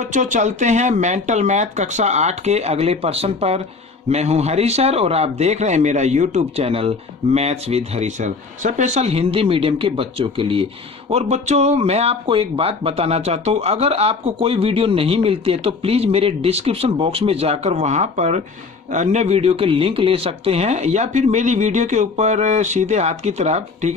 बच्चों चलते हैं मेंटल मैथ कक्षा 8 के अगले प्रश्न पर। मैं हूं हरी सर और आप देख रहे हैं मेरा YouTube channel maths with Hari sir, special Hindi medium के बच्चों के लिए। और बच्चों मैं आपको एक बात बताना चाहता हूं, अगर आपको कोई वीडियो नहीं मिलती है तो प्लीज़ मेरे डिस्क्रिप्शन बॉक्स में जाकर वहां पर अन्य वीडियो के लिंक ले सकते हैं, या फिर मेरी वीडियो के ऊपर सीधे हाथ की तरफ, ठीक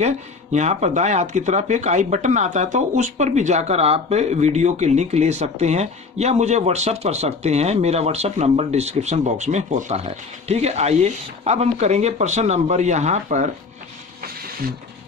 है, यहाँ पर दाएं हाथ की तरफ एक आई बटन आता है तो उस पर भी जाकर आप वीडियो के लिंक ले सकते हैं या मुझे व्हाट्सअप कर सकते हैं। मेरा व्हाट्सअप नंबर डिस्क्रिप्शन बॉक्स में होता है, ठीक है। आइए अब हम करेंगे प्रश्न नंबर यहाँ पर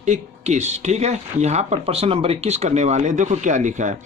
21, ठीक है। यहाँ पर प्रश्न नंबर 21 करने वाले, देखो क्या लिखा है,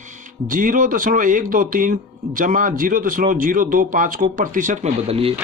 0.123 जमा 0.025 को प्रतिशत में बदलिए।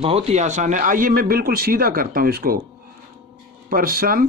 बहुत ही आसान है। आइए मैं बिल्कुल सीधा करता हूँ इसको। प्रश्न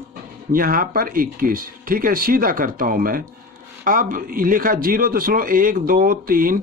यहाँ पर 21, ठीक है, सीधा करता हूँ मैं। अब लिखा 0.123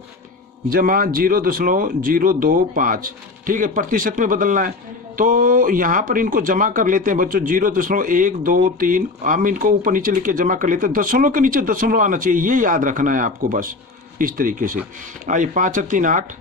जमा 0.025, ठीक है, प्रतिशत में बदलना है। तो यहाँ पर इनको जमा कर लेते हैं बच्चों। 0.123 हम इनको ऊपर नीचे लिख के जमा कर लेते हैं। दशमलव के नीचे दशमलव आना चाहिए, ये याद रखना है आपको बस इस तरीके से। आइए 5 और 3 8,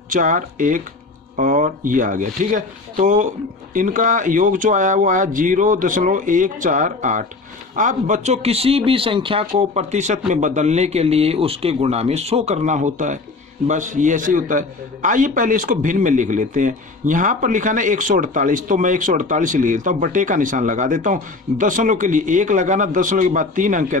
4 1 और ये आ गया, ठीक है। तो इनका योग जो आया वो आया 0.148। अब बच्चों किसी भी संख्या को प्रतिशत में बदलने के लिए उसके गुणा में 100 करना होता है, बस ये ऐसे ही होता है। आइए पहले इसको भिन्न में लिख लेते हैं। यहाँ पर लिखा ना 148, तो मैं 148 लिख लेता हूँ, बटे का निशान लगा देता हूँ। दशमलव के लिए 1 लगाना, दशमलव के बाद 3 अंक है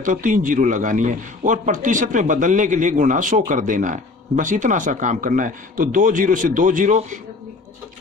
तो 3 जीरो लगानी है, और प्रतिशत में बदलने के लिए गुणा 100 कर देना है, बस इतना सा काम करना है। तो 2 जीरो से 2 जीरो।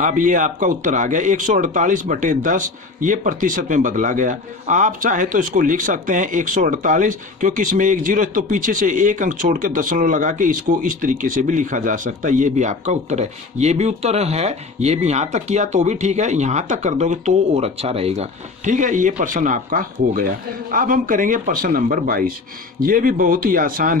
अब ये आपका उत्तर आ गया 148/10, ये प्रतिशत में बदला गया। आप चाहे तो इसको लिख सकते हैं 148, क्योंकि इसमें 1 जीरो तो पीछे से 1 अंक छोड़ के दशमलव लगा के इसको इस तरीके से भी लिखा जा सकता है। ये भी आपका उत्तर है, ये भी उत्तर है। ये भी यहाँ तक किया तो भी ठीक है, यहाँ तक कर दोगे तो और अच्छा रहेगा, ठीक है। ये प्रश्न आपका हो गया। अब हम करेंगे प्रश्न नंबर 22। ये भी बहुत ही आसान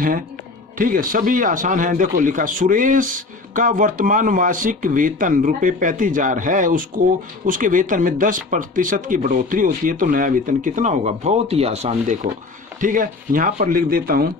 है, ठीक है, सभी आसान है। देखो लिखा, सुरेश का वर्तमान मासिक वेतन ₹35,000 है, उसको उसके वेतन में 10% की बढ़ोतरी होती है तो नया वेतन कितना होगा। बहुत ही आसान, देखो, ठीक है। यहाँ पर लिख देता हूँ,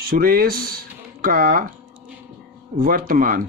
सुरेश का वर्तमान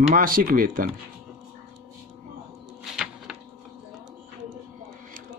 मासिक वेतन,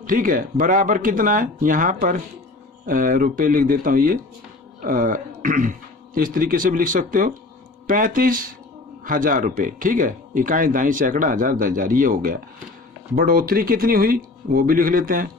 ठीक है, बराबर कितना है। यहाँ पर रुपए लिख देता हूँ, ये इस तरीके से भी लिख सकते हो, 35,000 रुपये, ठीक है। इकाई दाई सैकड़ा हजार 10,000, ये हो गया। बढ़ोतरी कितनी हुई वो भी लिख लेते हैं,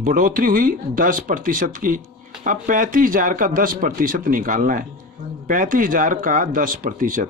बढ़ोतरी हुई 10% की। अब 35,000 का 10% निकालना है। 35,000 का 10%,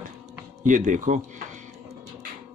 ये देखो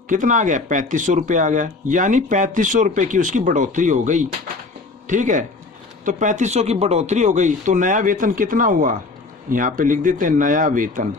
कितना आ गया, 3500 रुपये आ गया, यानी 3500 रुपये की उसकी बढ़ोतरी हो गई, ठीक है। तो 3500 की बढ़ोतरी हो गई तो नया वेतन कितना हुआ, यहाँ पे लिख देते हैं नया वेतन।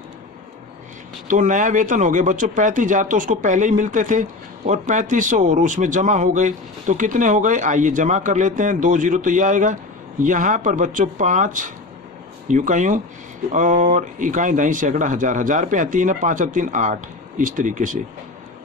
तो नया वेतन हो गए बच्चों 35,000, तो उसको पहले ही मिलते थे, और 3500 और उसमें जमा हो गए तो कितने हो गए। आइए जमा कर लेते हैं, 2 जीरो तो ये आएगा। यहाँ पर बच्चों 5 यूँ का यूँ, और इकाई दाई सैकड़ा हजार, 1000 पे 3 है, 5 और 3 8, इस तरीके से।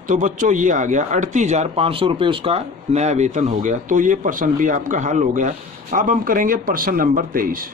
तो बच्चों ये आ गया 38,500 रुपये उसका नया वेतन हो गया। तो ये प्रश्न भी आपका हल हो गया। अब हम करेंगे प्रश्न नंबर 23।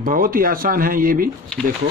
बहुत ही आसान है ये भी। देखो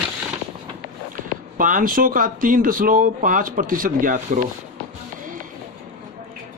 500 का 3.5% ज्ञात करो।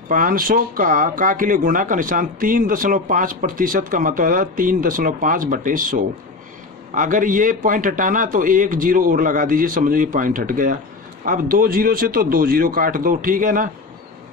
500 का के लिए गुणा का निशान 3.5% का मतलब है 3.5/100। अगर ये पॉइंट हटाना तो 1 जीरो और लगा दीजिए, समझो ये पॉइंट हट गया। अब 2 जीरो से तो 2 जीरो काट दो, ठीक है ना,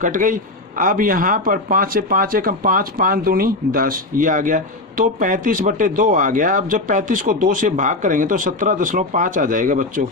कट गई। अब यहाँ पर 5 से 5 एकम 5, 5 दूनी 10, ये आ गया। तो 35/2 आ गया। अब जब 35 को 2 से भाग करेंगे तो 17.5 आ जाएगा बच्चों,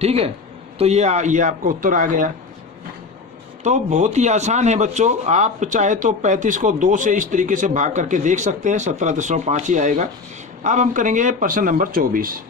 ठीक है। तो ये आपका उत्तर आ गया। तो बहुत ही आसान है बच्चों, आप चाहे तो 35 को 2 से इस तरीके से भाग करके देख सकते हैं, 17.5 ही आएगा। अब हम करेंगे प्रश्न नंबर 24।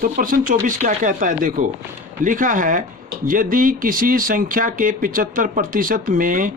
तो प्रश्न 24 क्या कहता है, देखो लिखा है, यदि किसी संख्या के 75% में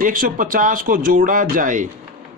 150 को जोड़ा जाए,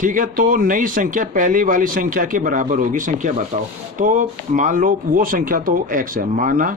ठीक है, तो नई संख्या पहले वाली संख्या के बराबर होगी। संख्या बताओ। तो मान लो वो संख्या तो x है, माना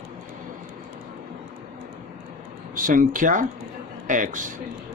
संख्या x,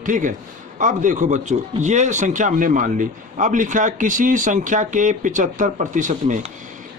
ठीक है। अब देखो बच्चों, ये संख्या हमने मान ली। अब लिखा है किसी संख्या के 75% में,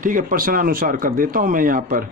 ठीक है, प्रश्नानुसार कर देता हूं मैं यहाँ पर।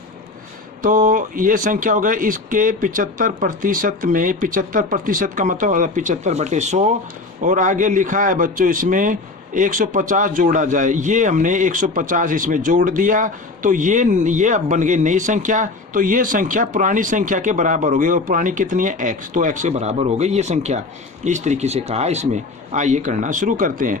तो ये संख्या हो गई, इसके 75% में, 75% का मतलब 75/100, और आगे लिखा है बच्चों इसमें 150 जोड़ा जाए। ये हमने 150 इसमें जोड़ दिया, तो ये अब बन गई नई संख्या। तो ये संख्या पुरानी संख्या के बराबर हो गई, और पुरानी कितनी है, x, तो x के बराबर हो गई ये संख्या। इस तरीके से कहा इसमें। आइए करना शुरू करते हैं।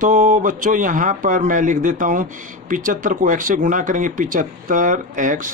तो बच्चों यहाँ पर मैं लिख देता हूँ 75 को x से गुणा करेंगे, 75x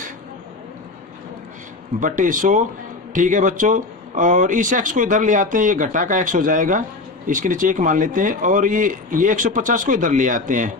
बटे 100, ठीक है बच्चों। और इस x को इधर ले आते हैं, ये घटा का x हो जाएगा, इसके नीचे 1 मान लेते हैं। और ये 150 को इधर ले आते हैं,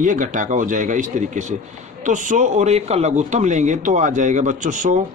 ये घटा का हो जाएगा इस तरीके से। तो 100 और 1 का लघुत्तम लेंगे तो आ जाएगा बच्चों 100,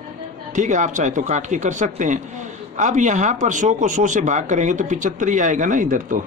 ठीक है। आप चाहे तो काट के कर सकते हैं। अब यहाँ पर 100 को 100 से भाग करेंगे तो 75 ही आएगा ना, इधर तो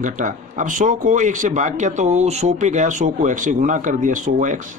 घटा। अब 100 को 1 से भाग किया तो 100 पे गया, 100 को 1 से गुणा कर दिया, 100x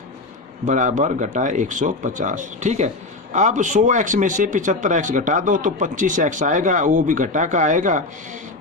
बराबर घटा 150, ठीक है। अब 100x में से 75x घटा दो तो 25x आएगा, वो भी घटा का आएगा।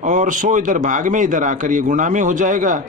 और 100 इधर भाग में, इधर आकर ये गुणा में हो जाएगा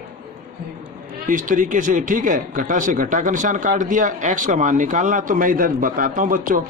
इस तरीके से, ठीक है। घटा से घटा का निशान काट दिया। x का मान निकालना तो मैं इधर बताता हूँ बच्चों।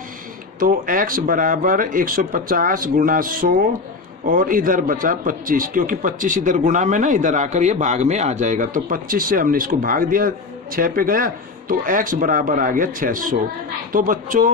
तो x बराबर 150 गुणा 100, और इधर बचा 25, क्योंकि 25 इधर गुणा में ना, इधर आकर ये भाग में आ जाएगा। तो 25 से हमने इसको भाग दिया, 6 पे गया, तो x बराबर आ गया 600। तो बच्चों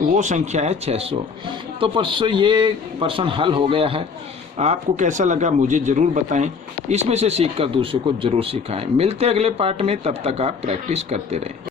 वो संख्या है 600। तो ये प्रश्न हल हो गया है। आपको कैसा लगा मुझे ज़रूर बताएं। इसमें से सीखकर दूसरों को ज़रूर सिखाएं। मिलते हैं अगले पार्ट में, तब तक आप प्रैक्टिस करते रहें।